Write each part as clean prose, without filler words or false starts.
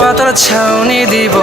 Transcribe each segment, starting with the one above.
পাতার ছাউনি দিব,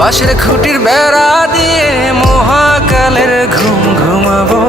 বাঁশের খুঁটির বেড়া দিয়ে মহাকালের ঘুম ঘুমাবো।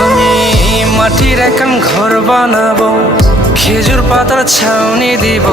আমি মাটির একান ঘর বানাবো, খেজুর পাতার ছাউনি দিব,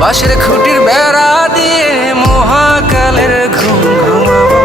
বাঁশের খুঁটির বেড়া দিয়ে মহাকালের ঘুম ঘুমাবো।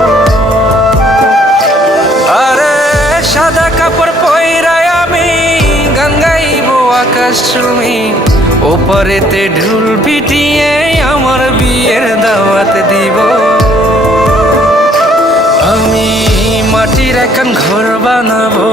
আরে সাদা কাপড় পয়রায় আমি গান গাইবো আকাশ চুমি, ওপারেতে ঢুল পিটিয়ে আমার বিয়ের দাওয়াত দিব। আমি মাটির একান ঘর বানাবো,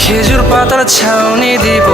খেজুর পাতার ছাউনি দিব,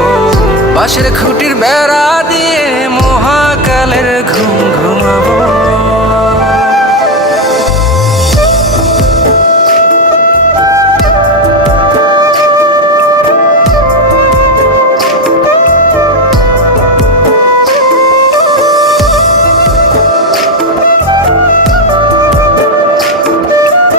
বাঁশের খুঁটির বেড়া দিয়ে মহাকালের ঘুম ঘুমাবো।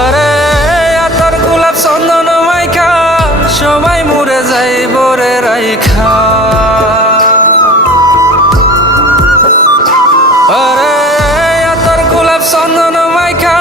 আরে আতর গোলাপ চন্দন মাইখা সবাই মরে যাইব রে রাইখা। আরে আতর গোলাপ চন্দন মাইখা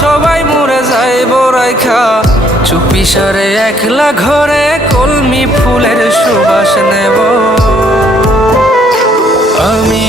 সবাই মরে যাইব রাইখা, চুপি সারে একলা ঘরে কলমি ফুলের সুবাস নেব। আমি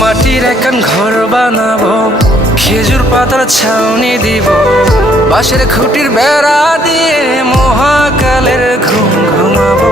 মাটির একান ঘর বানাবো, খেজুর পাতার ছাউনি দিব, বাঁশের খুঁটির বেড়া দিয়ে মহাকালের ঘুম ঘুমাবো।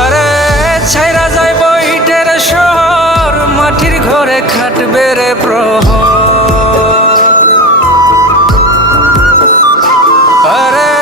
আরে ছাইরা যাইব ইটের শহর, মাটির ঘরে খাটবে রে প্রহর। আরে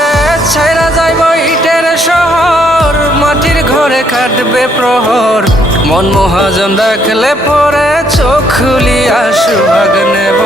ছাইরা যাইব ইটের শহর, মাটির ঘরে খাটবে প্রহর। মন মহাজন ডাকলে পরে চোখ খুলিয়া সুভাগ নেব।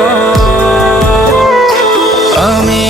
আমি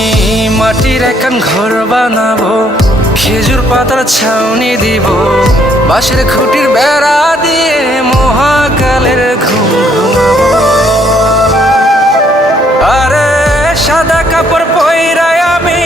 মাটির একান ঘর বানাবো, খেজুর পাতার ছাউনি দিব, বাঁশের খুঁটির বেড়া দিয়ে মহাকালের ঘুম ঘুমাবো। আরে সাদা কাপড় পয়রায় আমি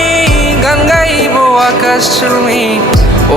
গান গাইবো আকাশ চুমি,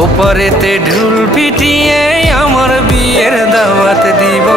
ওপারেতে ঢুল পিটিয়ে আমার বিয়ের দাওয়াত দিব।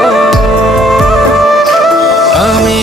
আমি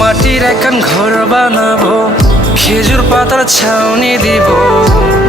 মাটির একান ঘর বানাবো, খেজুর পাতার ছাউনি দিব,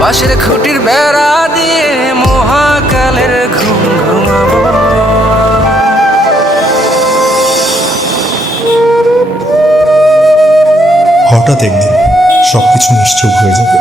বাঁশের খুঁটির বেড়া দিয়ে মহাকালের ঘুম ঘুমাবো। হঠাৎ একদিন সবকিছু নিশ্চুপ হয়ে যাবে।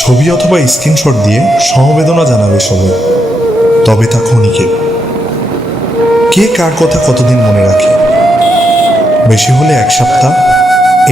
ছবি অথবা স্ক্রিনশট দিয়ে সমবেদনা জানাবে সবাই, তবে তা ক্ষণিকের। কে কার কথা কতদিন মনে রাখে, বেশি হলে এক সপ্তাহ,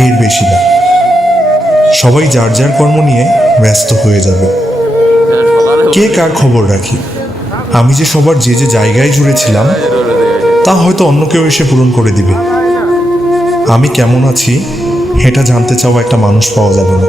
এর বেশি না। সবাই যার যার কর্ম নিয়ে ব্যস্ত হয়ে যাবে। কে কার খবর রাখি, আমি যে সবার যে যে জায়গায় জুড়েছিলাম তা হয়তো অন্য কেউ এসে পূরণ করে দিবে। আমি কেমন আছি এটা জানতে চাওয়া একটা মানুষ পাওয়া যাবে না।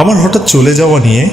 আমার হঠাৎ চলে যাওয়া নিয়ে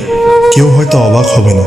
কেউ হয়তো অবাক হবে না।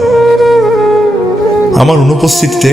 আমার অনুপস্থিতিতে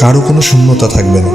কারো কোনো শূন্যতা থাকবে না।